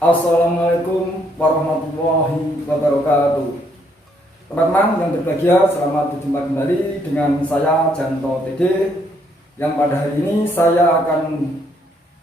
Assalamualaikum warahmatullahi wabarakatuh. Teman-teman yang berbahagia, selamat berjumpa kembali dengan saya Janto TD. Yang pada hari ini saya akan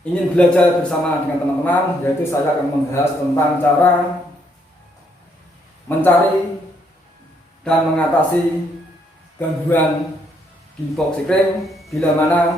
ingin belajar bersama dengan teman-teman, yaitu saya akan membahas tentang cara mencari dan mengatasi gangguan di box sekring bila mana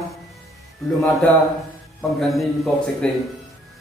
belum ada pengganti box sekring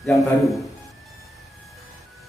yang baru.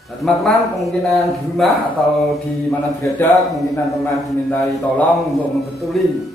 Nah, teman-teman kemungkinan di rumah atau di mana berada, kemungkinan teman dimintai tolong untuk membetuli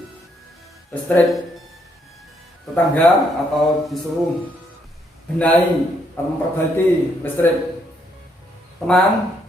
listrik tetangga atau disuruh benahi atau memperbaiki listrik teman.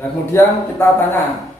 Nah, kemudian kita tanya,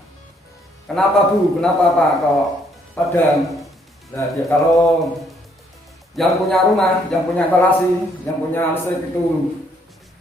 kenapa Bu, kenapa Pak kok padam? Nah, dia kalau yang punya rumah, yang punya instalasi, yang punya listrik itu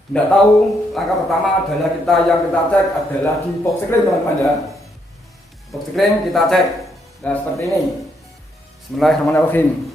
tidak tahu, langkah pertama adalah kita cek adalah di box sekring, teman-teman ya. Box sekring kita cek. Nah, seperti ini. Bismillahirrahmanirrahim.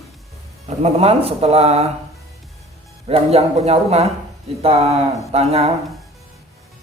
Nah, teman-teman, setelah yang punya rumah kita tanya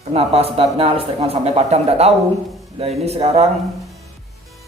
kenapa sebabnya listriknya sampai padam, tidak tahu. Nah, ini sekarang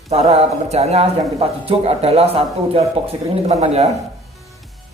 cara pengerjaannya yang kita jujuk adalah satu adalah box sekring ini, teman-teman ya.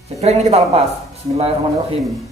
Sekring ini kita lepas. Bismillahirrahmanirrahim.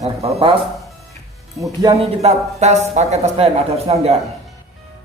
Nah, kita lepas. Kemudian nih kita tes pakai tes pen, ada harusnya enggak.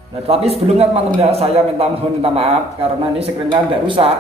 Nah, tapi sebelumnya teman-teman saya minta maaf karena ini sekringnya tidak rusak.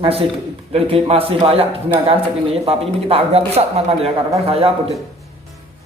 Masih layak digunakan sekring ini, tapi ini kita anggap rusak, teman-teman ya, karena saya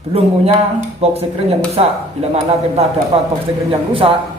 belum punya box sekring yang rusak. Bila mana kita dapat box sekring yang rusak,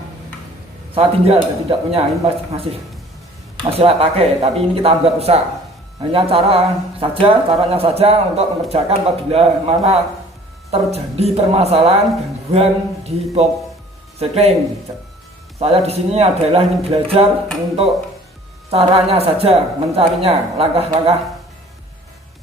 saya tinggal tidak punya, ini masih layak pakai, tapi ini kita anggap rusak. Hanya caranya saja untuk mengerjakan apabila mana terjadi permasalahan gangguan di box sekring. Saya di sini adalah ini belajar untuk caranya saja, mencarinya, langkah-langkah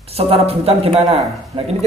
secara berurutan gimana. Nah, ini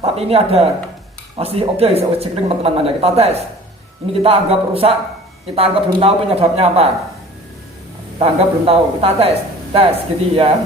tapi ini ada masih oke sekring, teman-teman. Kita tes. Ini kita anggap rusak, kita anggap belum tahu penyebabnya apa. Kita anggap belum tahu, kita tes gitu ya.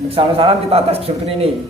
Misalnya kita tes seperti ini.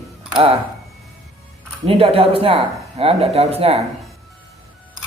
Ini tidak ada harusnya, tidak ada harusnya.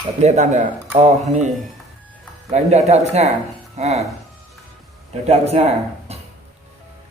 Kelihatan ya? Oh, ini. Nah, ini tidak ada harusnya. Tidak ada harusnya.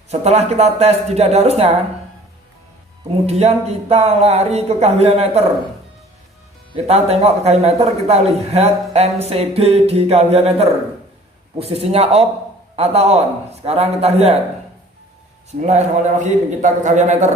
Setelah kita tes tidak ada harusnya, kemudian kita lari ke KWH meter. Kita tengok ke KWH meter, kita lihat MCB di KWH meter. Posisinya off atau on. Sekarang kita lihat. Bismillahirrahmanirrahim, kita ke KWH meter.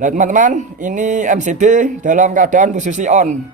Nah, teman-teman, ini MCB dalam keadaan posisi on,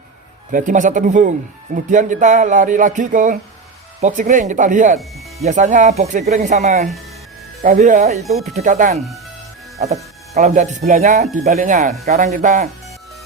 berarti masih terhubung. Kemudian kita lari lagi ke box sekring, kita lihat. Biasanya box sekring sama KWH itu berdekatan, atau kalau tidak di sebelahnya, di baliknya. Sekarang kita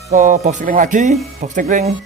ke box sekring lagi, box sekring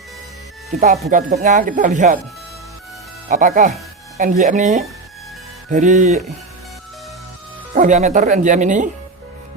kita buka tutupnya, kita lihat apakah NDM ini dari KWH meter NDM ini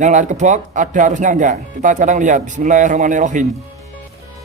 yang lari ke box ada harusnya enggak. Kita sekarang lihat. Bismillahirrahmanirrahim.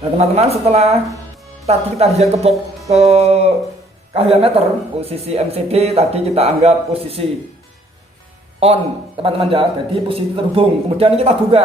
Nah, teman-teman, setelah tadi kita lihat ke box ke KWH meter, posisi MCB tadi kita anggap posisi on, teman-teman ya, jadi posisi terhubung. Kemudian kita buka.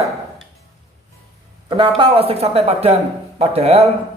Kenapa listrik sampai padam? Padahal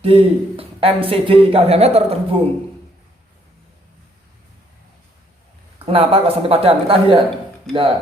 di MCB KWH meter terhubung. Kenapa kok sampai padam? Kita lihat. Nah,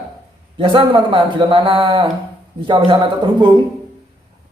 biasa teman-teman, bila mana di KWH meter terhubung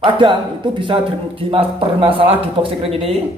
padam, itu bisa bermasalah di box sekring ini,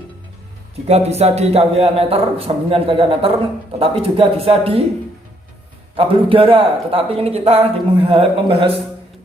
juga bisa di KWH meter, sambungan KWH meter, tetapi juga bisa di kabel udara. Tetapi ini kita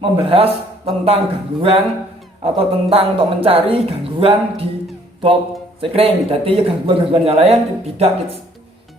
membahas tentang gangguan atau tentang untuk mencari gangguan di box sekring. Jadi gangguan-gangguan yang lain tidak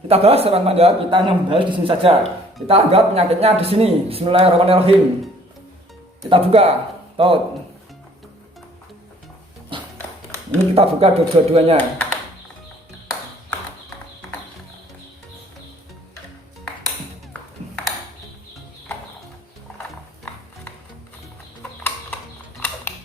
kita bahas, teman-teman ya. Kita hanya membahas di sini saja. Kita anggap penyakitnya di sini. Bismillahirrahmanirrahim. Kita buka. Tuh. Ini kita buka dua-duanya.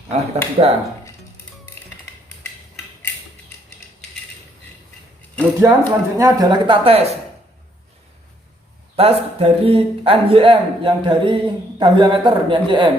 Nah, kita buka. Kemudian selanjutnya adalah kita tes tes dari NYM yang dari kWh meter NYM.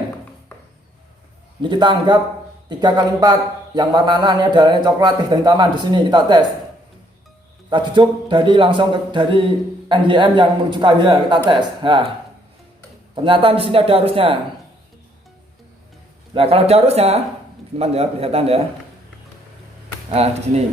Ini kita anggap 3 kali 4 yang warna ini adalah coklat teh dan taman. Di sini kita tes. Kita jujuk dari langsung dari NYM yang menuju kWh kita tes. Nah, ternyata di sini ada arusnya. Nah, kalau ada arusnya, teman ya, kelihatan ya. Nah, di sini.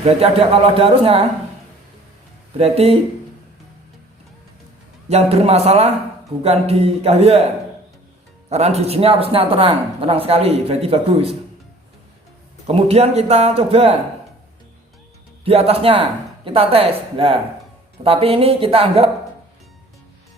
Berarti kalau ada arusnya, berarti yang bermasalah bukan di kWh. Karena di sini arusnya terang sekali, berarti bagus. Kemudian kita coba di atasnya, kita tes. Nah, tetapi ini kita anggap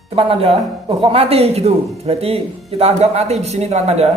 teman-teman ya, oh kok mati gitu. Berarti kita anggap mati di sini teman-teman ya.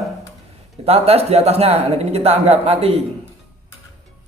Kita tes di atasnya, nah ini kita anggap mati.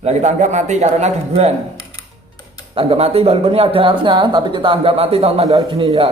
Nah, kita anggap mati karena gangguan. Kita anggap mati walaupun ini ada arusnya, tapi kita anggap mati teman-teman ya. Gini ya.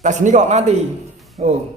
Tes ini kok mati. Oh.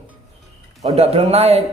Kok tidak belum naik.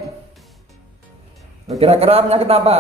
Kira-kira penyakit apa?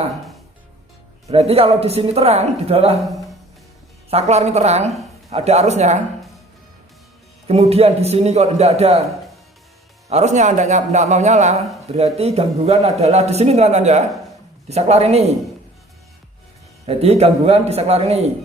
Berarti kalau di sini terang, di bawah saklar ini terang, ada arusnya. Kemudian di sini kok tidak ada arusnya, tidak mau nyala, berarti gangguan adalah di sini teman-teman ya, di saklar ini. Jadi gangguan di saklar ini.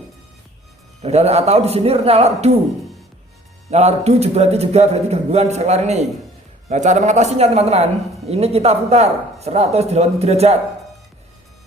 Atau di sini nyala redu. Nyala redu berarti gangguan di saklar ini. Nah, cara mengatasinya teman-teman, ini kita putar 180 derajat.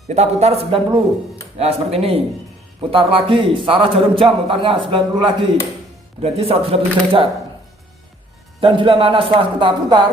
Kita putar 90. Ya, seperti ini. Putar lagi, secara jarum jam putarnya 90 lagi. Berarti 180 derajat. Dan bila mana setelah kita putar,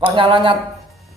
kok nyala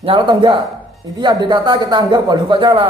atau enggak? Ini ada kata kita anggap kalau kok nyala.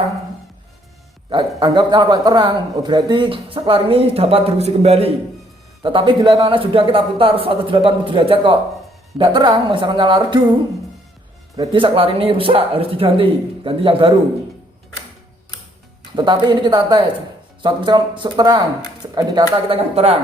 Anggap nyala kok terang. Oh, berarti saklar ini dapat berfungsi kembali. Tetapi bila mana sudah kita putar 180 derajat kok tidak terang, misalnya nyala redu, berarti saklar ini rusak, harus ganti yang baru. Tetapi ini kita tes, suatu terang, ini kata kita kan terang.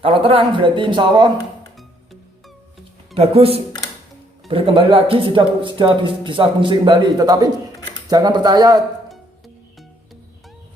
Kalau terang berarti insya Allah bagus, berkembali lagi, sudah bisa fungsi kembali. Tetapi jangan percaya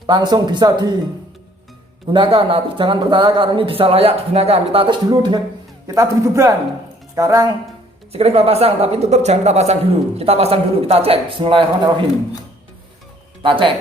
langsung bisa digunakan, atau jangan percaya karena ini bisa layak digunakan. Kita tes dulu dengan kita beri beban. Sekarang screen kita pasang, tapi tutup jangan kita pasang dulu. Kita pasang dulu, kita cek. Bismillahirrahmanirrahim. Kita cek.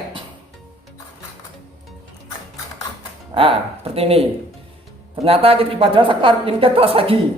Nah, seperti ini. Ternyata kita pada saklar ini keras lagi.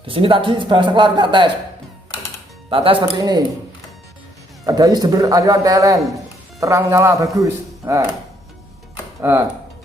Di sini tadi sebelah saklar kita tes. Kita tes seperti ini. Ada sumber aliran PLN, terang nyala bagus. Nah,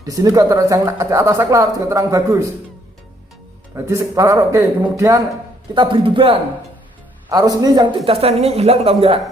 di sini juga terang, ada atas saklar juga terang bagus. Jadi saklar oke. Kemudian kita beri beban. Arus ini yang diteskan ini hilang atau enggak?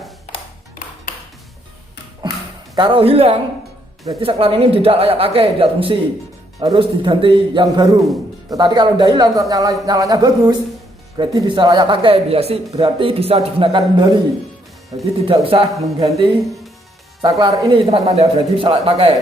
Kalau hilang, berarti saklar ini tidak layak pakai, tidak fungsi, harus diganti yang baru. Tetapi kalau tidak hilang, nyalanya bagus, berarti bisa layak pakai, berarti bisa digunakan kembali. Jadi tidak usah mengganti saklar ini teman-teman ya, berarti bisa layak pakai.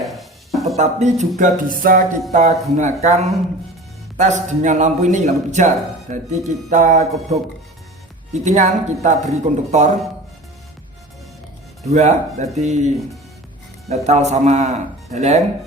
Tetapi juga bisa kita gunakan tes dengan lampu ini, lampu pijar. Jadi kita kodok titingan, kita beri konduktor 2, jadi netral sama dalem.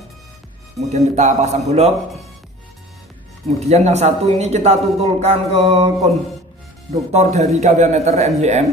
Kemudian kita pasang bolok. Kemudian yang satu ini kita tutulkan ke konduktor dari kWh meter NYM.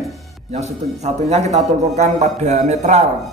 Yang satunya kita tutulkan pada netral.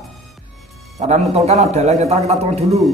Karena tutulkan adalah netral, kita tutul dulu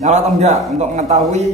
nyala atau enggak untuk mengetahui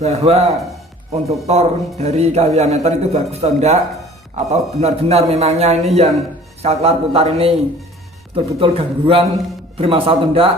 bahwa konduktor dari kWh meter itu bagus atau enggak, atau benar-benar memangnya ini yang saklar putar ini betul-betul gangguan, bermasalah atau enggak.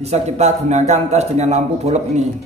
Bisa kita gunakan tes dengan lampu bolok ini.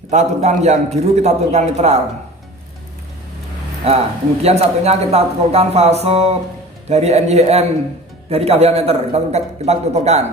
Kita tutulkan yang biru, kita tutulkan netral. Nah, kemudian satunya kita tutulkan fase dari NYM dari kWh meter, kita tutulkan.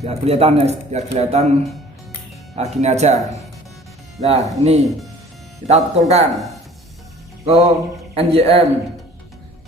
Ya kelihatan ya, kelihatan gini aja. Nah, ini kita betulkan ke NYM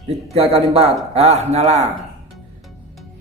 3 kali 4. Nyala.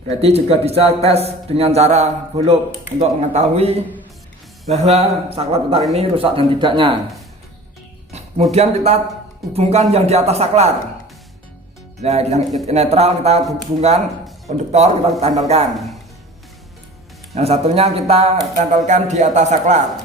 Berarti juga bisa tes dengan cara bolok untuk mengetahui bahwa saklar putar ini rusak dan tidaknya. Kemudian kita hubungkan yang di atas saklar. Nah, yang netral kita hubungkan konduktor, kita tempelkan. Yang satunya kita tempelkan di atas saklar.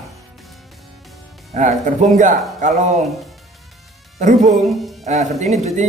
Nah, terhubung enggak? Kalau terhubung, nah seperti ini berarti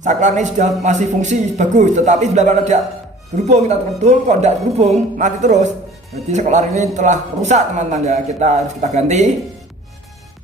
saklar ini sudah masih fungsi bagus, tetapi bila mana tidak terhubung, kita terhubung, kalau tidak terhubung mati terus. Jadi saklar ini telah rusak teman-teman ya, harus kita ganti.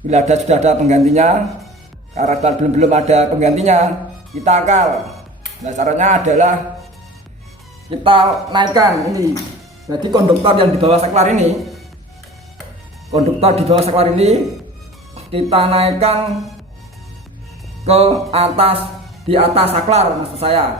Bila sudah ada penggantinya, karena belum ada penggantinya, kita akal. Nah caranya adalah kita naikkan ini. Jadi konduktor yang di bawah saklar ini, kita naikkan ke atas, di atas saklar maksud saya.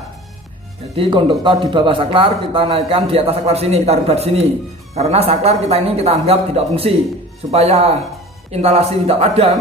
Jadi konduktor di bawah saklar kita naikkan di atas saklar sini, kita rubah di sini. Karena saklar kita ini kita anggap tidak fungsi, supaya instalasi tidak padam,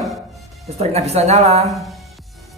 listriknya bisa nyala.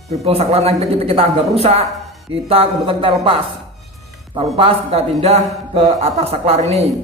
Berhubung saklar yang kita anggap rusak, konduktor kita lepas, kita pindah ke atas saklar ini.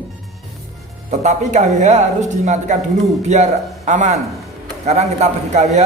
Tetapi KWH harus dimatikan dulu biar aman. Sekarang kita pergi KWH,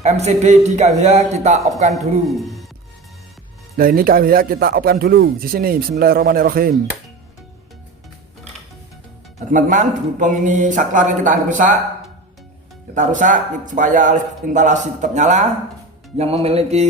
MCB di KWH kita off-kan dulu. Nah ini KWH kita off-kan dulu di sini. Bismillahirrahmanirrahim. Nah, teman-teman, berhubung ini saklar yang kita anggap rusak, kita rusak supaya instalasi tetap nyala. Yang memiliki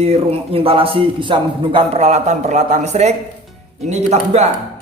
instalasi bisa menggunakan peralatan listrik, ini kita buka.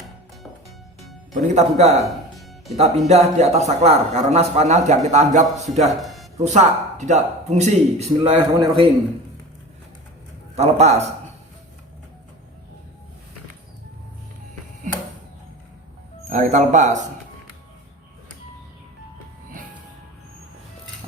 Kita pindah di atas saklar karena spanduk yang kita anggap sudah rusak, tidak fungsi. Bismillahirrahmanirrahim. Kita lepas. Nah, kita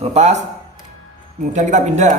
lepas. Kemudian kita pindah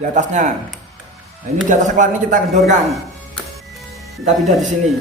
di atasnya. Nah, ini di atas saklar ini kita kendorkan. Kita pindah di sini.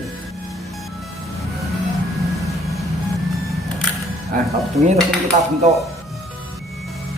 Nah, ini terus ini kita bentuk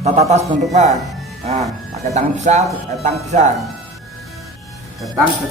tata bentuk Pak. Nah, pakai tangan bisa,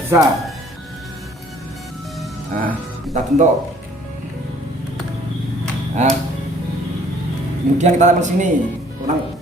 bisa. Nah, kita bentuk. Nah, kemudian kita taruh sini.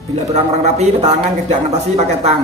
Bila kurang rapi, tangan tidak ngatasi pakai tang.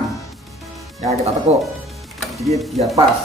Ya kita tekuk, jadi biar pas.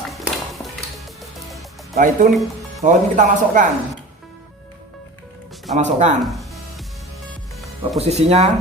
Setelah itu baut ini kita masukkan. Ke posisinya.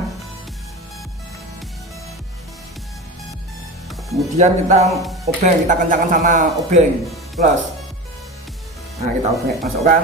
Kemudian kita obeng, kita kencangkan sama obeng plus. Nah kita obeng, masukkan.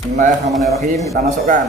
Bismillahirrahmanirrahim, kita masukkan.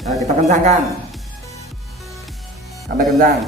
Nah, kita kencangkan sampai kencang.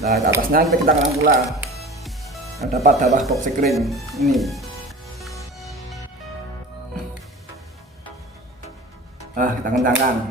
Nah, ke atasnya kita kencang pula. Dapat box kering ini. Nah, kita kencangkan.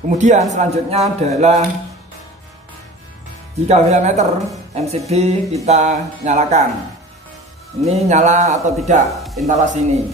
Kemudian selanjutnya adalah jika meter MCB kita nyalakan. Ini nyala atau tidak instalasi ini.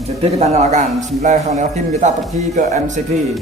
MCB kita nyalakan. Bismillahirrahmanirrahim, kita pergi ke MCB.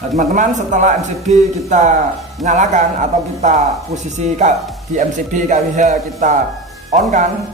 Nah teman-teman, setelah MCB kita nyalakan atau kita posisi di MCB KWH kita on kan,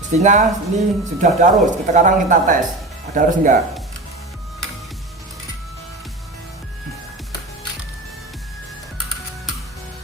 pastinya ini sudah ada arus. Sekarang kita tes, ada arus enggak?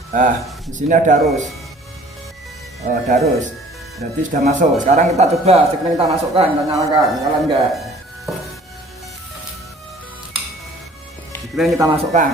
Nah, di sini ada arus. Berarti sudah masuk. Sekarang kita coba, sekarang kita masukkan, kita nyalakan, nyala enggak? Sekarang kita masukkan.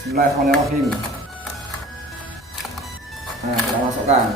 Bismillahirrahmanirrahim. Nah, kita masukkan.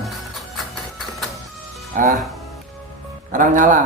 Sekarang nyala.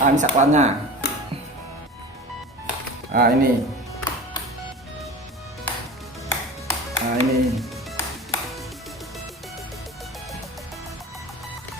Ini saklarnya. Ini. Ini.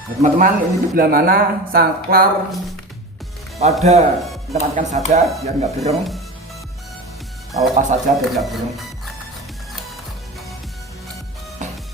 Teman-teman, ini di belah mana saklar pada kita matikan saja biar nggak bereng. Kalau pas saja biar nggak bereng.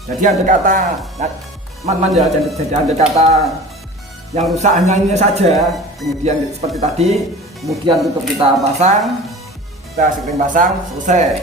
Jadi ada kata teman-teman ya, jadi ada kata yang rusak hanya ini saja. Kemudian seperti tadi, kemudian tutup kita pasang, kita screen pasang, selesai.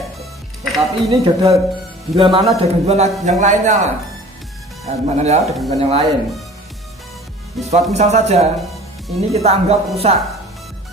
Tetapi ini ada bila mana ada gangguan yang lainnya. Nah, mana ya ada gangguan yang lain. Misal saja ini kita anggap rusak.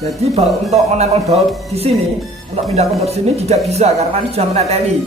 Jadi untuk menempel baut di sini untuk pindah kontur sini tidak bisa karena ini sudah mereteli.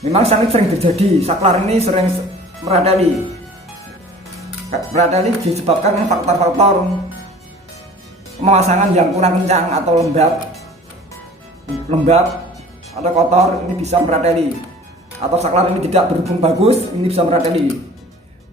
Memang sangat sering terjadi, saklar ini sering mereteli. Mereteli disebabkan faktor-faktor pemasangan yang kurang kencang atau lembab atau kotor, ini bisa mereteli. Atau saklar ini tidak berhubung bagus, ini bisa mereteli.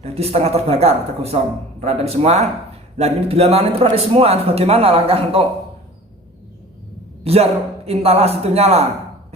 Jadi setengah terbakar, tergosong, mereteli semua. Dan ini bila mana itu mereteli semua, bagaimana langkah untuk biar instalasi itu nyala,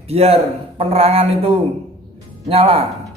biar penerangan itu nyala,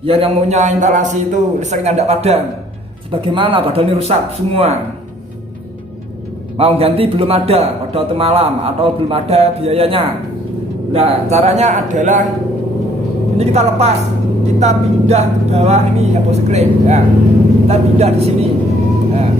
biar yang punya instalasi itu listriknya tidak padam. Sebagaimana padahal ini rusak semua, mau ganti belum ada, padahal itu malam atau belum ada biayanya. Nah caranya adalah ini kita lepas, kita pindah ke bawah ini ya bos sekring ya, kita pindah di sini. Nah,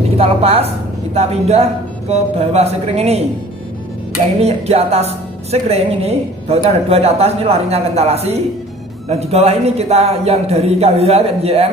ini kita lepas, kita pindah ke bawah sekring ini. Yang ini di atas sekring ini, bautnya ada 2 di atas, ini larinya ke instalasi. Dan di bawah ini kita yang dari KWH NJM,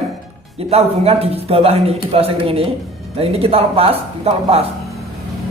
kita hubungkan di bawah ini, di bawah sekring ini. Nah ini kita lepas.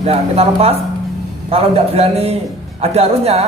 Nah kita lepas, kalau tidak berani ada arusnya,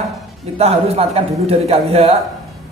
kita harus matikan dulu dari KWH.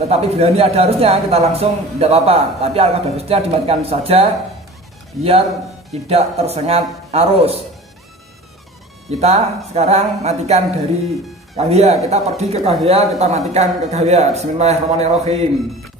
Tetapi berani ada arusnya, kita langsung tidak apa-apa. Tapi alangkah bagusnya dimatikan saja, biar tidak tersengat arus. Kita sekarang matikan dari KWH, kita pergi ke KWH, kita matikan ke KWH. Bismillahirrahmanirrahim.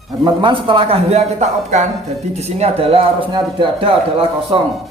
Nah, teman-teman, setelah KWH kita off-kan, jadi di sini adalah arusnya tidak ada, adalah kosong.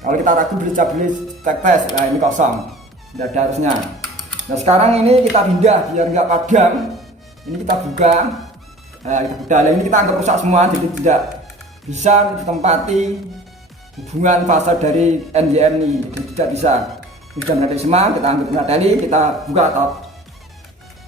Kalau kita ragu bisa beli tes, nah ini kosong, tidak ada arusnya. Nah sekarang ini kita pindah biar nggak padam. Ini kita buka, nah ini kita anggap rusak semua, jadi tidak bisa ditempati hubungan fase dari NJM ini, jadi tidak bisa. Sudah mereteli semua, kita anggap mereteli, kita buka top.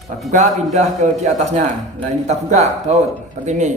Kita buka, pindah ke di atasnya. Nah ini kita buka, baut seperti ini.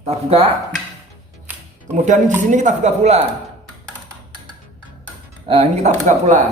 Kita buka. Kemudian di sini kita buka pula. Nah ini kita buka pula.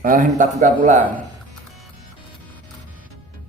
Nah ini kita buka pula.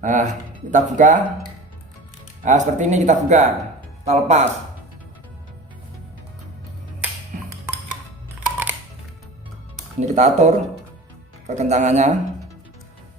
Nah kita buka. Nah seperti ini kita buka. Kita lepas. Ini kita atur kekencangannya.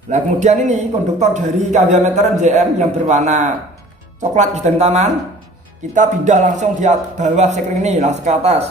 Nah kemudian ini konduktor dari KWH meter NJM yang berwarna coklat hitam taman, kita pindah langsung di bawah sekring ini, langsung ke atas.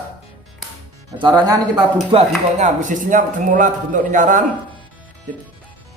Nah, caranya ini kita berubah bentuknya, posisinya semula bentuk lingkaran,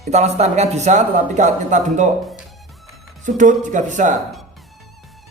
kita langsung tampilkan bisa, tetapi kita bentuk sudut juga bisa.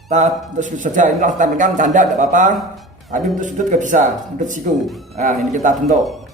Kita untuk sudut saja, ini langsung tampilkan canda tidak apa-apa, tapi untuk sudut juga bisa, sudut siku. Nah ini kita bentuk.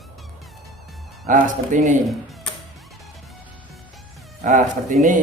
Nah seperti ini. Nah seperti ini.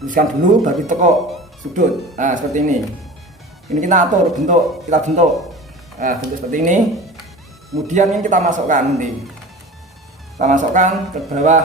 Tuliskan dulu baru tekuk sudut. Nah seperti ini. Ini kita atur bentuk, kita bentuk. Nah bentuk seperti ini. Kemudian ini kita masukkan nanti. Kita masukkan ke bawah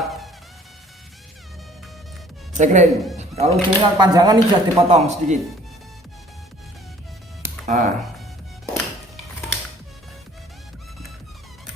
sekring. Kalau ujungnya panjangan ini sudah dipotong sedikit.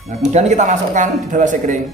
Nah kemudian kita masukkan di bawah sekring.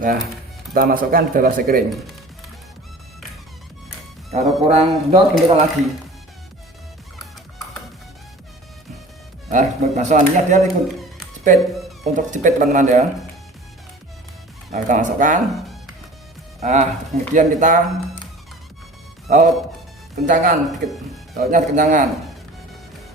Nah kita masukkan di bawah sekring. Kalau kurang bentuk, bentukkan lagi. Nah masukkan, ini dia ikut jepit, untuk jepit teman-teman ya. Nah kita masukkan. Nah kemudian kita taut kencangan, tautnya kencangan.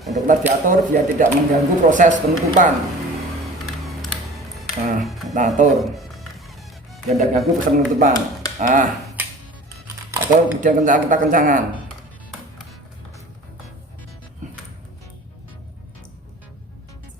Untuk kita diatur biar tidak mengganggu proses penutupan. Nah kita atur biar tidak mengganggu proses penutupan. Nah atau kemudian kita kencangan.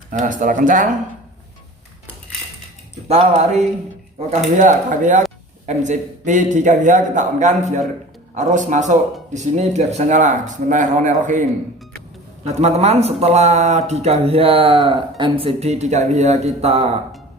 Nah setelah kencang kita lari ke KWH MCB di KWH kita on-kan biar arus masuk di sini biar bisa nyala. Bismillahirrahmanirrahim. Nah teman-teman, setelah di KWH MCB di KWH kita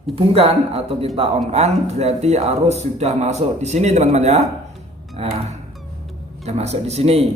hubungkan atau kita on-kan, berarti arus sudah masuk di sini teman-teman ya. Nah sudah masuk di sini.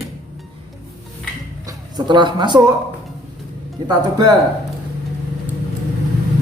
Setelah masuk kita coba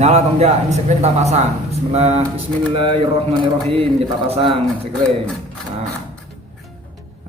nyala atau enggak. Ini sekring kita pasang. Bismillahirrahmanirrahim. Kita pasang sekring.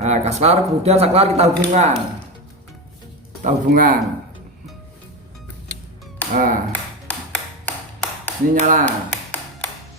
Nah kasar, kemudian saklar kita hubungkan. Nah ini nyala.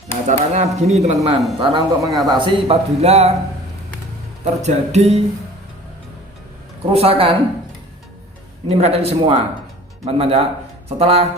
Nah, caranya begini teman-teman, cara untuk mengatasi apabila terjadi kerusakan ini merateli semua teman-teman ya. Setelah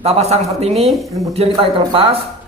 kita pasang seperti ini, kemudian kita lepas.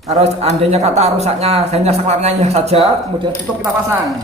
Harus andainya kata rusaknya hanya sekelapnya saja, kemudian tutup kita pasang.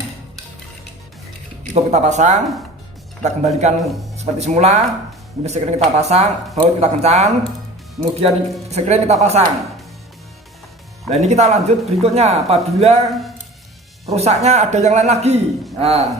Tutup kita pasang, kita kembalikan seperti semula. Kemudian sekring kita pasang, baut kita kencang, kemudian sekring kita pasang. Nah, ini kita lanjut berikutnya apabila rusaknya ada yang lain lagi. Nah,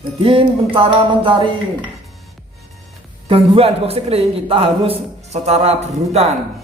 jadi cara mencari gangguan di box sekring kita harus secara berurutan.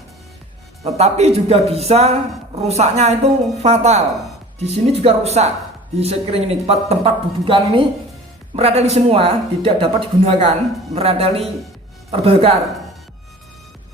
Tetapi juga bisa rusaknya itu fatal. Di sini juga rusak. Di sekring ini tempat dudukan ini merateli semua, tidak dapat digunakan, merateli terbakar.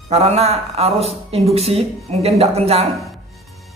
Karena arus induksi mungkin tidak kencang,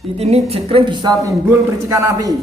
ini sekring bisa timbul percikan api.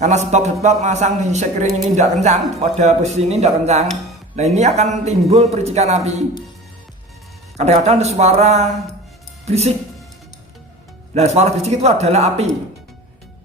Karena sebab-sebab masang di sekring ini tidak kencang, pada posisi ini tidak kencang, nah ini akan timbul percikan api. Kadang-kadang ada suara berisik. Nah, suara berisik itu adalah api.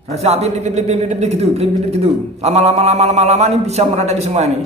Rasa api lip gitu. Lama-lama ini bisa merateli semua ini.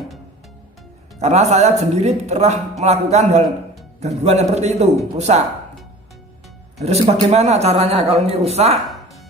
Karena saya sendiri pernah melakukan hal gangguan yang seperti itu, rusak. Terus bagaimana caranya kalau ini rusak,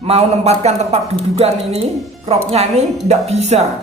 mau menempatkan tempat dudukan ini, cropnya ini tidak bisa.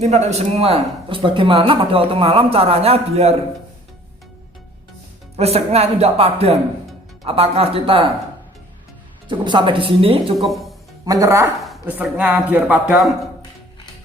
Ini merateli semua. Terus bagaimana pada waktu malam caranya biar listriknya tidak padam? Apakah kita cukup sampai di sini, cukup menyerah listriknya biar padam?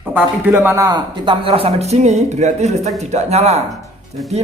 Tetapi bila mana kita menyerah sampai di sini, berarti listrik tidak nyala. Jadi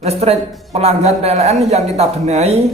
listrik pelanggan PLN yang kita benahi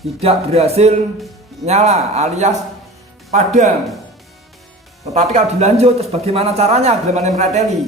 tidak berhasil nyala alias padam. Tetapi kalau dilanjut, terus bagaimana caranya? Bagaimana merateli?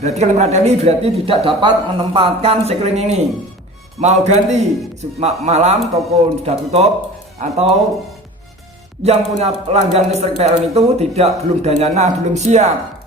Berarti kalau merateli berarti tidak dapat menempatkan sekring ini. Mau ganti malam toko sudah tutup, atau yang punya pelanggan listrik PLN itu belum danyana, belum siap.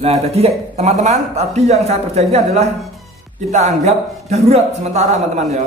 Nah, jadi teman-teman, tadi yang saya kerjain ini adalah kita anggap darurat sementara teman-teman ya.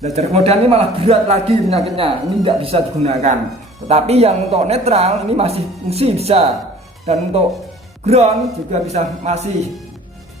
Nah, kemudian ini malah berat lagi penyakitnya, ini tidak bisa digunakan. Tetapi yang untuk netral ini masih bisa, dan untuk ground juga masih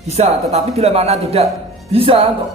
bisa. Tetapi bila mana tidak bisa untuk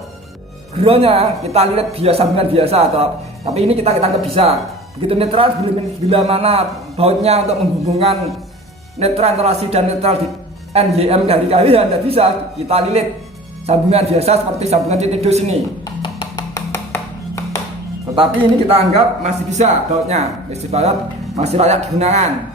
groundnya, kita lihat sambungan biasa, tapi ini kita anggap bisa. Begitu netral, bila mana bautnya untuk menghubungkan netral instalasi dan netral di NYM dari KWH tidak bisa, kita lilit sambungan biasa seperti sambungan titik dos ini. Tetapi ini kita anggap masih bisa bautnya, masih layak digunakan.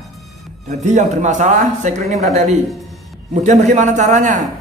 Jadi yang bermasalah sekring ini merateli. Kemudian bagaimana caranya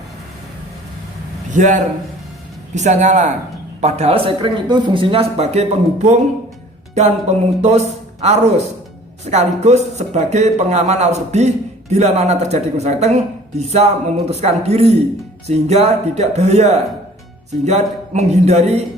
biar bisa nyala? Padahal sekring itu fungsinya sebagai penghubung dan pemutus arus, sekaligus sebagai pengaman arus lebih bila mana terjadi korsleting, bisa memutuskan diri sehingga tidak bahaya, sehingga menghindari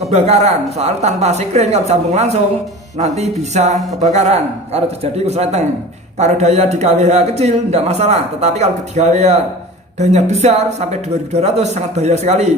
kebakaran. Soal tanpa sekring kalau sambung langsung nanti bisa kebakaran kalau terjadi korsleting. Kalau daya di KWH kecil tidak masalah, tetapi kalau di KWH dayanya besar sampai 2200 sangat bahaya sekali.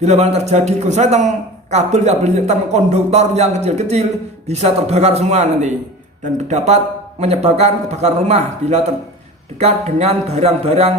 Bila mana terjadi korsleting, kabel-kabel konduktor yang kecil-kecil bisa terbakar semua nanti, dan dapat menyebabkan kebakaran rumah bila terdekat dengan barang-barang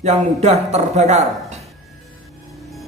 yang mudah terbakar.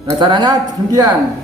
Nah, caranya demikian.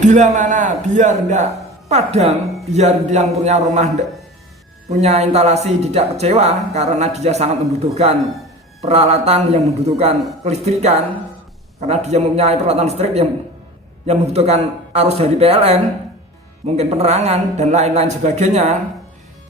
Bila mana biar tidak padam, biar yang punya rumah punya instalasi tidak kecewa karena dia sangat membutuhkan peralatan yang membutuhkan kelistrikan, karena dia mempunyai peralatan listrik yang membutuhkan arus dari PLN, mungkin penerangan dan lain-lain sebagainya.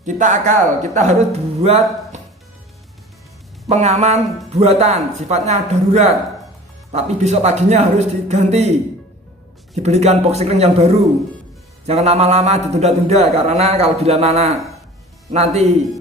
Kita harus buat pengaman buatan, sifatnya darurat, tapi besok paginya harus diganti, dibelikan box sekring yang baru. Jangan lama-lama ditunda-tunda, karena kalau bila mana nanti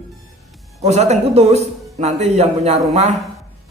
korsleting putus, nanti yang punya rumah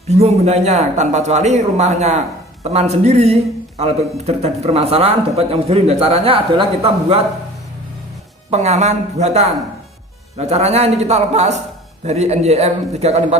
bingung gunanya, tanpa kecuali rumahnya teman sendiri. Kalau terjadi permasalahan dapat yang berdiri. Nah, caranya adalah kita buat pengaman buatan. Nah, caranya ini kita lepas dari NYM 3x4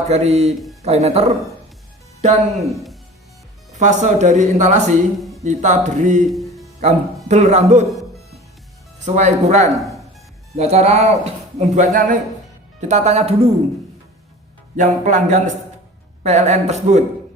km Dan fase dari instalasi kita beri kabel rambut sesuai ukuran. Nah, cara membuatnya nih kita tanya dulu yang pelanggan PLN tersebut,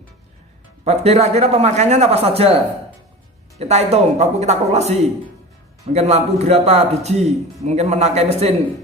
kira-kira pemakaiannya apa saja. Kita hitung, kalau kita kalkulasi, mungkin lampu berapa biji, mungkin memakai mesin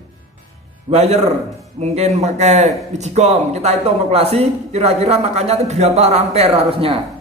wire, mungkin pakai biji gong. Kita hitung kalkulasi, kira-kira makanya itu berapa ampere harusnya.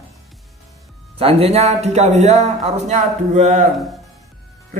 Seandainya di KWH harusnya 2200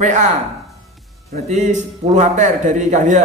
VA, berarti 10 ampere dari KWH.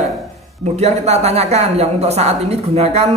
Kemudian kita tanyakan yang untuk saat ini gunakan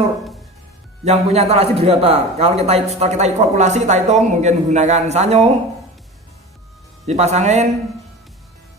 yang punya instalasi berapa. Kalau setelah kita kalkulasi, kita hitung mungkin menggunakan sanyo, dipasangin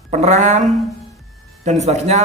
penerangan dan sebagainya.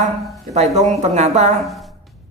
Kita hitung ternyata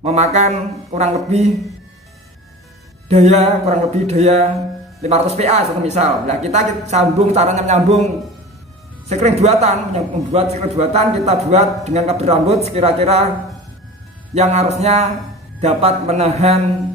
memakan kurang lebih daya 500 PA misal. Nah, kita sambung, caranya menyambung sekring buatan, yang membuat sekring buatan kita buat dengan kabel rambut sekira-kira yang harusnya dapat menahan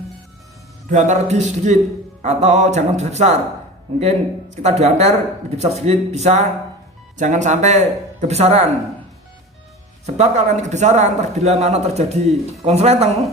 2 ampere lebih sedikit, atau jangan besar, mungkin sekitar 2 ampere lebih besar sedikit bisa, jangan sampai kebesaran. Sebab kalau ini kebesaran, bila mana terjadi konsleting,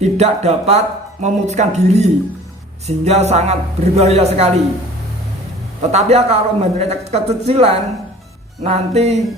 tidak dapat memutuskan diri sehingga sangat berbahaya sekali. Tetapi ya kalau menderita kekecilan nanti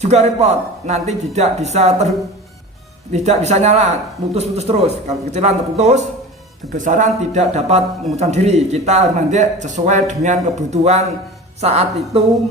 juga repot, nanti tidak bisa nyala, putus terus. Kalau kekecilan terputus, kebesaran tidak dapat memutuskan diri. Kita mandek sesuai dengan kebutuhan saat itu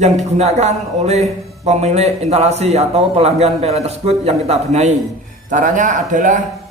yang digunakan oleh pemilik instalasi atau pelanggan PLN tersebut yang kita benahi. Caranya adalah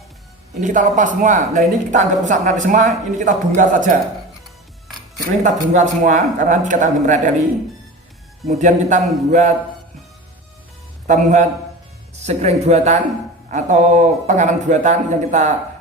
ini kita lepas semua. Nah, ini kita anggap rusak merateli semua, ini kita bongkar saja. Ini kita bongkar semua karena kita anggap merateli. Kemudian kita membuat sekring buatan atau pengaman buatan yang kita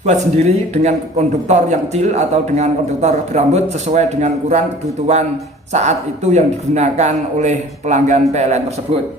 buat sendiri dengan konduktor yang kecil atau dengan konduktor berambut sesuai dengan ukuran kebutuhan saat itu yang digunakan oleh pelanggan PLN tersebut.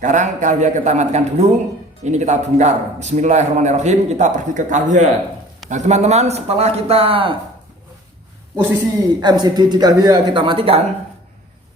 Sekarang KWH kita matikan dulu, ini kita bongkar. Bismillahirrahmanirrahim, kita pergi ke KWH. Nah teman-teman, setelah kita posisi MCB di KWH kita matikan,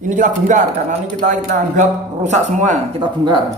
ini kita bongkar karena ini kita anggap rusak semua, kita bongkar.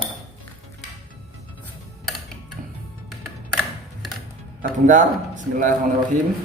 Kita bongkar, bismillahirrahmanirrahim.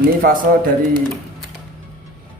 Ini fase dari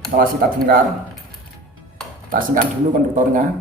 instalasi kita bongkar. Kita asingkan dulu konduktornya.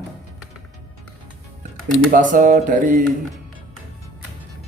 Ini fase dari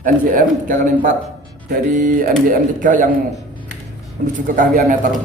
NGM 3x4 dari NGM 3 yang menuju ke KWH meter.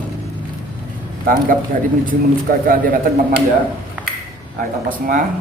Kita anggap dari menuju ke KWH meter teman-teman ya. Nah, kita pas semua.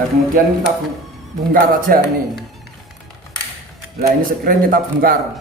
Nah kemudian kita bongkar aja ini. Nah ini sekring kita bongkar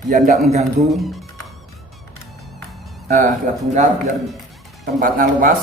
biar tidak mengganggu. Nah kita bongkar biar tempatnya luas.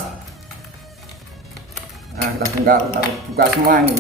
Nah kita bongkar, kita buka semua ini.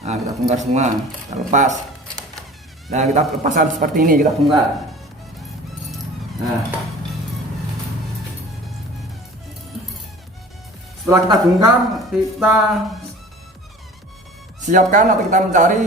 Nah kita bongkar semua, kita lepas. Nah kita lepaskan seperti ini, kita bongkar. Nah setelah kita bongkar, kita siapkan atau kita mencari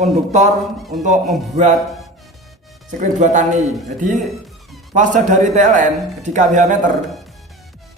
konduktor untuk membuat sekring buatan ini. Jadi fase dari TLN di KWH meter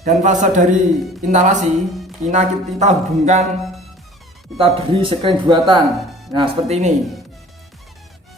dan fase dari instalasi kita hubungkan, kita beri sekring buatan. Nah seperti ini,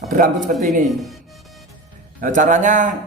berambut seperti ini. Nah, caranya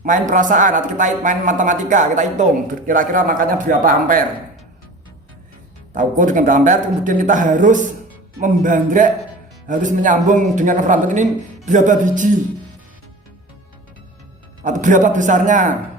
main perasaan atau kita main matematika, kita hitung kira-kira makanya berapa ampere. Kita ukur dengan berapa ampere, kemudian kita harus membandrek, harus menyambung dengan rambut ini berapa biji atau berapa besarnya.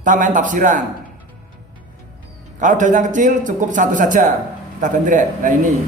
Kita main tafsiran. Kalau dayanya kecil cukup satu saja kita bandrek. Nah ini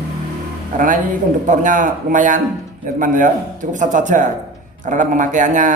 karena ini konduktornya lumayan ya teman ya, cukup satu saja. Karena pemakaiannya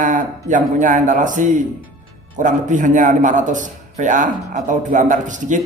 yang punya instalasi kurang lebih hanya 500 VA atau 2 ampere lebih sedikit,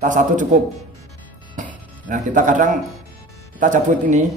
kita satu cukup. Nah kita kadang kita cabut ini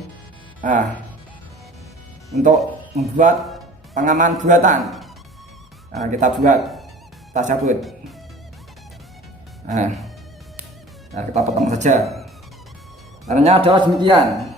untuk membuat pengaman buatan. Nah kita buat kita cabut. Nah, kita potong saja. Caranya adalah demikian.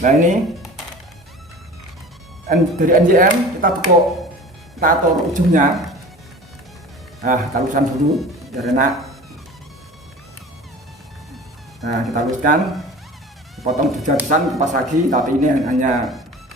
Nah ini dari NJM kita tukuk, kita atur ujungnya. Nah kita luruskan dulu biar enak. Nah kita luruskan, potong jujur-jujuran, pas lagi. Tapi ini hanya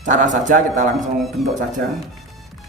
cara saja, kita langsung bentuk saja.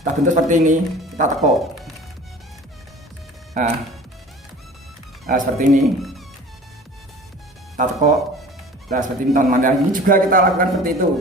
Kita bentuk seperti ini, kita tekuk. Nah seperti ini kita tekuk. Nah seperti ini teman-teman. Ini juga kita lakukan seperti itu,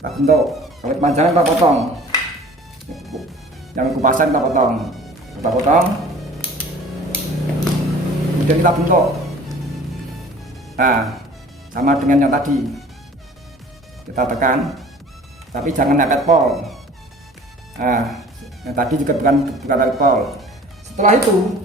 kita bentuk. Kalau kepanjangan kita potong, yang kupasan kita potong, kemudian kita bentuk. Nah sama dengan yang tadi, kita tekan, tapi jangan nepet pol. Nah yang tadi juga bukan nepet pol. Setelah itu,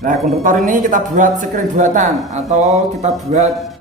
nah konduktor ini kita buat sekring buatan atau kita buat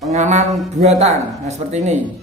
pengaman buatan. Nah seperti ini,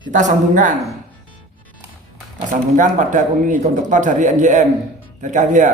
kita sambungkan pada ini konduktor dari NJM, dari KWH.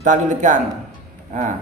Kita lilitkan. Nah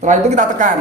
setelah itu kita tekan.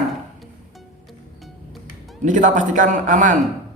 Ini kita pastikan aman,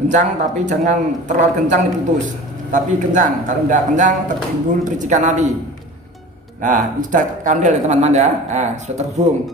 kencang, tapi jangan terlalu kencang diputus, tapi kencang. Kalau tidak kencang tertimbul percikan api. Nah ini sudah kandel ya teman-teman ya. Nah sudah terhubung.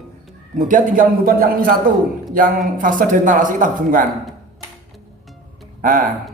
Kemudian tinggal menghubungkan yang ini satu, yang fase deinstalasi kita hubungkan. Nah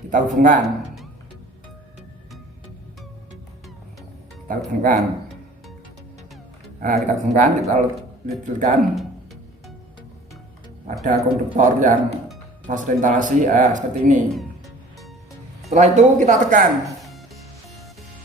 kita hubungkan. Nah, kita lihatkan ada konduktor yang fase deinstalasi seperti ini. Setelah itu kita tekan,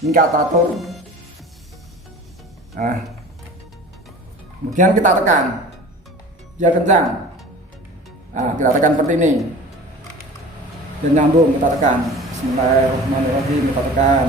ini kita atur. Nah, kemudian kita tekan biar kencang. Nah, kita tekan seperti ini dan nyambung, kita tekan. Bismillahirrahmanirrahim, kita tekan.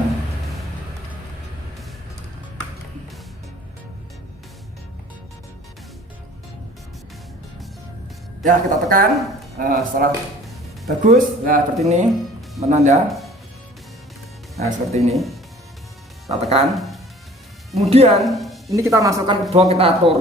Ya kita tekan. Setelah bagus, nah seperti ini menanda. Nah seperti ini kita tekan. Kemudian ini kita masukkan ke box, kita atur.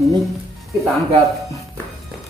Ini kita angkat,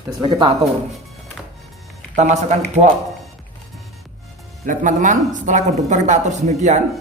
dan setelah kita atur, kita masukkan ke box. Lihat teman-teman, setelah konduktor kita atur demikian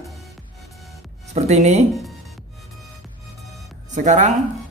seperti ini. Sekarang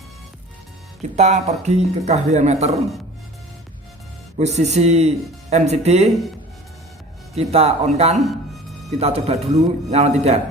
kita pergi ke KWH meter, posisi MCB kita on kan, kita coba dulu nyala tidak.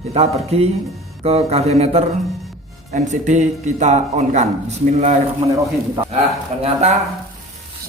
Kita pergi ke KWH meter MCB, kita on kan. Bismillahirrahmanirrahim. Nah ternyata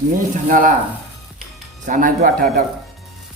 ini sudah nyala. Di sana itu ada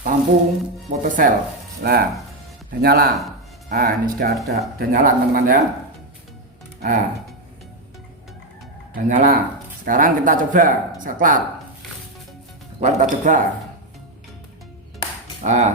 lampu fotosel. Nah sudah nyala. Nah ini sudah nyala teman-teman ya. Nah dan nyala. Sekarang kita coba saklar. Kita coba. Nah,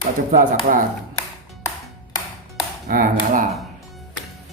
kita coba saklar. Nah, nyala.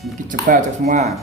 Ini coba semua.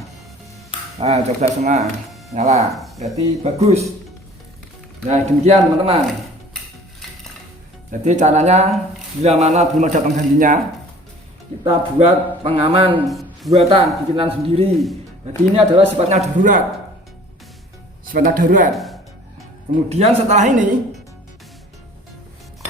Nah, coba semua. Nyala. Berarti bagus. Nah, demikian teman-teman. Jadi caranya, bila mana belum ada penggantinya, kita buat pengaman buatan bikinan sendiri. Jadi ini adalah sifatnya darurat. Kemudian setelah ini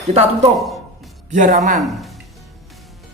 kita tutup biar aman,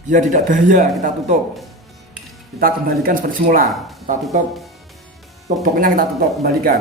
biar tidak bahaya. Kita tutup, kita kembalikan seperti semula. Kita tutup boxnya, kita tutup, kembalikan.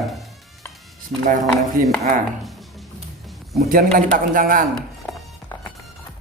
Bismillahirrahmanirrahim. Kemudian kita kencangkan.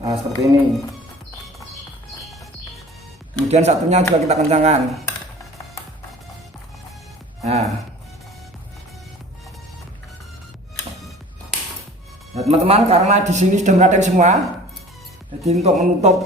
Nah seperti ini. Kemudian satunya juga kita kencangkan. Nah teman-teman, karena di sini sudah meraten semua, jadi untuk menutup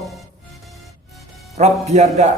rop biar tidak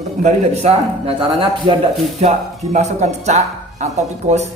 tutup kembali tidak bisa. Nah caranya biar tidak dimasukkan cecak atau tikus,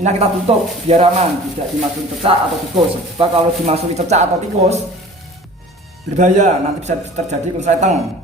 ini kita tutup biar aman, tidak dimasukin cecak atau tikus. Sebab kalau dimasukin cecak atau tikus berbahaya, nanti bisa terjadi konsleting.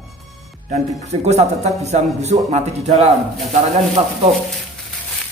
dan tikus saat cecek bisa membusuk mati di dalam. Nah, caranya kita tutup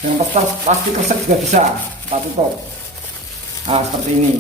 dengan plastik kresek juga bisa kita tutup. Nah, seperti ini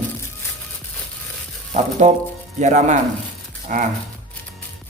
kita tutup biar aman. Nah,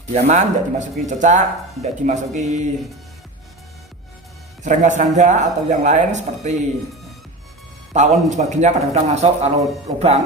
biar aman, tidak dimasuki cecak, tidak dimasuki serangga-serangga atau yang lain seperti tawon dan sebagainya. Kadang-kadang masuk kalau lubang,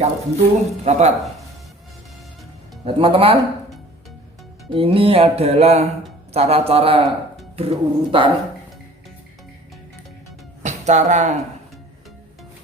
kalau buntu dapat. Nah teman-teman, ini adalah cara-cara berurutan, cara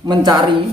mencari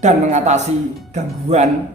dan mengatasi gangguan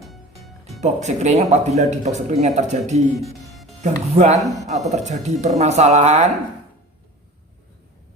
di box sekring. Apabila di box sekringnya terjadi gangguan atau terjadi permasalahan,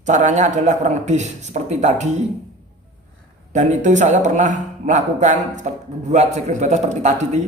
caranya adalah kurang lebih seperti tadi. Dan itu saya pernah melakukan membuat sekring batas seperti tadi.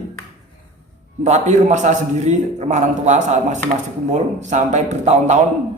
Tapi rumah saya sendiri, rumah orang tua saat masih kumpul sampai bertahun-tahun.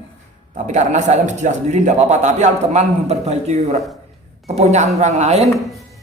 Tapi karena saya media sendiri tidak apa-apa. Tapi kalau teman memperbaiki kepunyaan orang lain,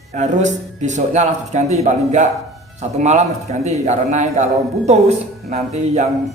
harus besoknya langsung diganti, paling enggak 1 malam harus diganti. Karena kalau putus, nanti yang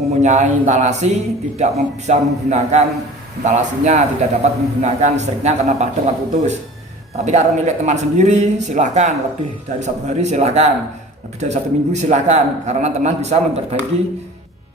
mempunyai instalasi tidak bisa menggunakan instalasinya, tidak dapat menggunakan listriknya karena padam atau putus. Tapi karena milik teman sendiri, silahkan lebih dari 1 hari, silahkan lebih dari 1 minggu, silahkan, karena teman bisa memperbaiki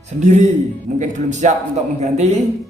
sendiri. Mungkin belum siap untuk mengganti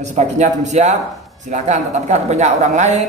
dan sebagainya, belum siap, silahkan. Tetapi kalau punya orang lain,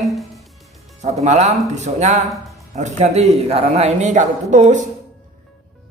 1 malam besoknya harus diganti. Karena ini kalau putus,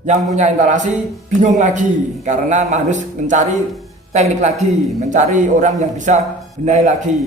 yang punya instalasi bingung lagi, karena harus mencari teknik lagi, mencari orang yang bisa benahi lagi.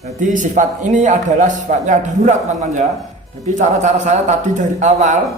Jadi sifat ini adalah sifatnya darurat teman-teman ya. Jadi cara-cara saya tadi dari awal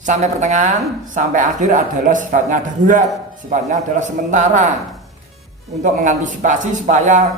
sampai pertengahan sampai akhir adalah sifatnya darurat, sifatnya adalah sementara, untuk mengantisipasi supaya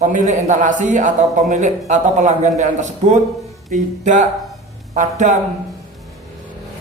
pemilik instalasi atau pemilik atau pelanggan PLN tersebut tidak padam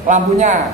lampunya,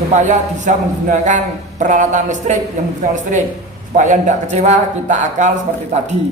supaya bisa menggunakan peralatan listrik yang menggunakan listrik, supaya tidak kecewa. Kita akal seperti tadi,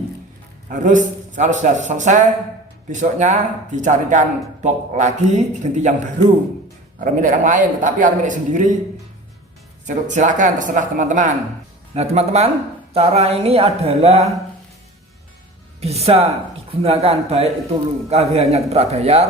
harus kalau sudah selesai besoknya dicarikan box lagi, diganti yang baru. Kalau milik yang lain, tetapi kalau milik sendiri silakan, terserah teman-teman. Nah teman-teman, cara ini adalah bisa digunakan baik itu KWH-nya prabayar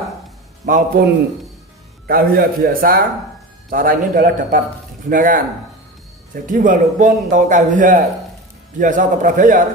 maupun KWH biasa. Cara ini adalah dapat digunakan. Jadi walaupun tahu KWH biasa atau prabayar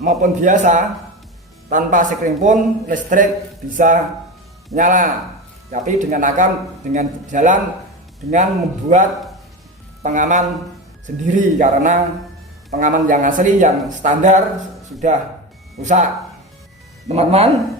maupun biasa, tanpa sekring pun listrik bisa nyala. Tapi dengan jalan dengan membuat pengaman sendiri, karena pengaman yang asli yang standar sudah rusak. Teman-teman,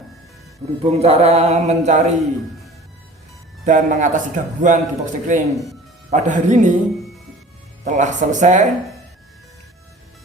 berhubung cara mencari dan mengatasi gangguan di box sekring pada hari ini telah selesai,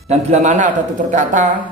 dan bila mana ada tutur kata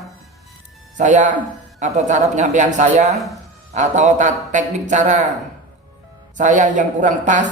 saya atau cara penyampaian saya atau teknik cara saya yang kurang pas,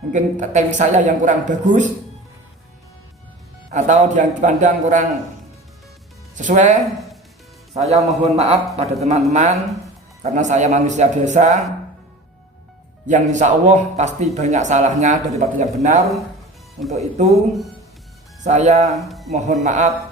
mungkin teknik saya yang kurang bagus atau yang dipandang kurang sesuai, saya mohon maaf pada teman-teman, karena saya manusia biasa yang insya Allah pasti banyak salahnya daripada yang benar. Untuk itu saya mohon maaf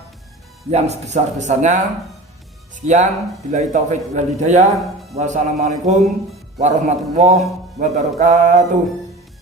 yang sebesar-besarnya. Sekian, billahi taufik wal hidayah. Wassalamualaikum warahmatullahi wabarakatuh.